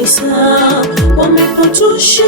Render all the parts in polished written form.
kanisa. Wamepotosha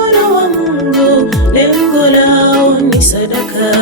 wana wa Mungu, lengo lao ni sadaka.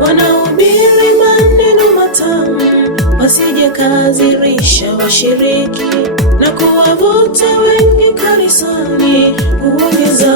Wanahubiri maneno matamu, wasije kadhirisha washiriki na kuwavuta wengi kanisani, kuongeza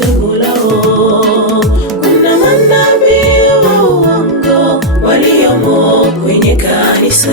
lengo lao. Kuna manabii wa uongo waliomo kwenye kanisa,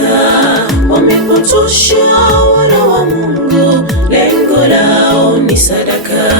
wamepotosha wana wa Mungu, lengo lao ni sadaka.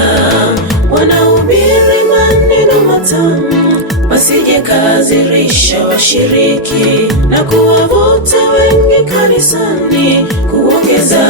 Wanahubiri maneno matamu, wasije kadhirisha washiriki na kuwavuta wengi kanisani, kuongeza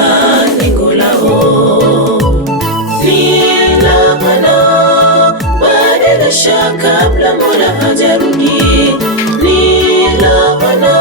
lengo lao. Ni laana, badilisha kabla Mola hajarudi. Ni laana,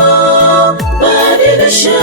badilisha.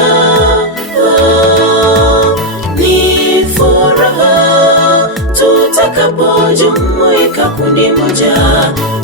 Ni furaha tutakapojumuika kundi moja,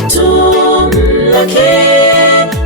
tumlaki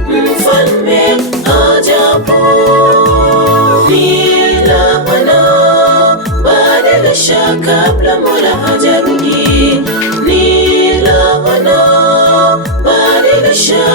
mfalme ajapo. Ni laana, badilisha kabla Mola hajarudi. Ni laana, badilisha.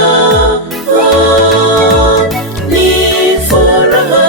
Ni furaha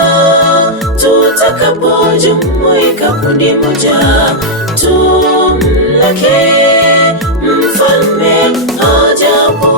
tutakapojumuika kundi moja, tumlaki mfalme ajapo.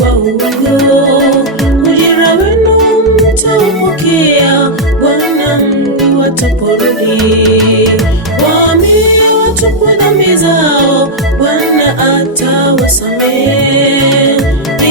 Wa uongo, ujira wenu mtaupokea, Bwana Mungu ataporudi. Waambie watupwe dhambi zao, Bwana atawasamehe,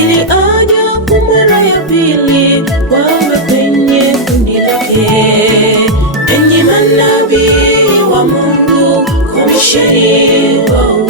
ili ajapo mara ya pili wawe kwenye kundi lake. Enyi manabii wa Mungu, komesheni wa uongo,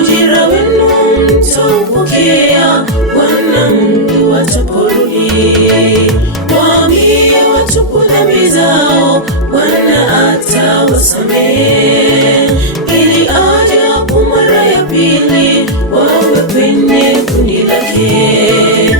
ujira wenu mtaupokea, Bwana Mungu ataporudi. Waambie watupwe dhambi zao, Bwana atawasamehe, ili ajapo mara ya pili wawe kwenye kundi lake.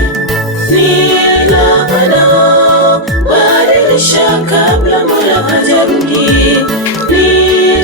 Ni laana, badilisha kabla Mola hajarudi. Ni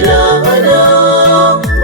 laana,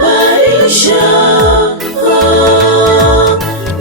badilisha.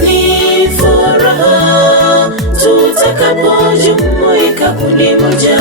Ni furaha tutakapojumuika kundi moja,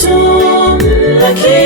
tumlaki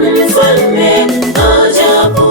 mfalme ajapo.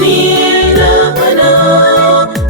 Ni laana,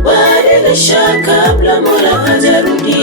badilisha kabla Mola hajarudi.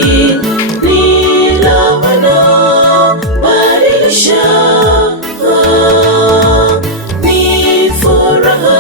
Ni laana, badilisha. Ni furaha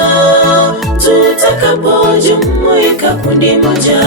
tutakapojumuika kundi moja,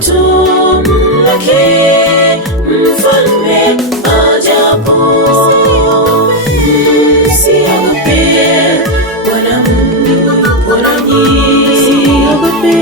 tumlaki mfalme ajapo. Msiogope, Bwana Mungu yupo nanyi. Msiogope,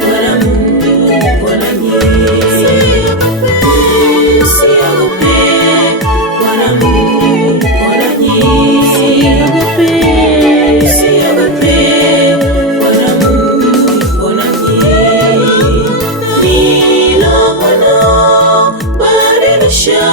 Bwana Mungu yupo nanyi. Msiogope, Bwana Mungu yupo nanyi. Msiogope, Bwana Mungu yupo nanyi. Ni laana, badilisha.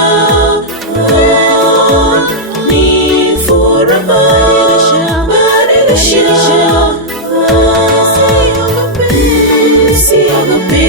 Ni furaha, badilisha. Msiogope,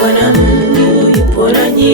Bwana Mungu yupo nanyi.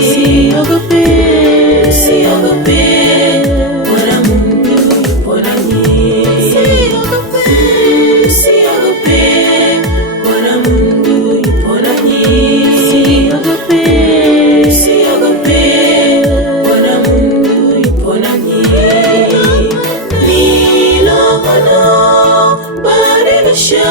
Msiogope.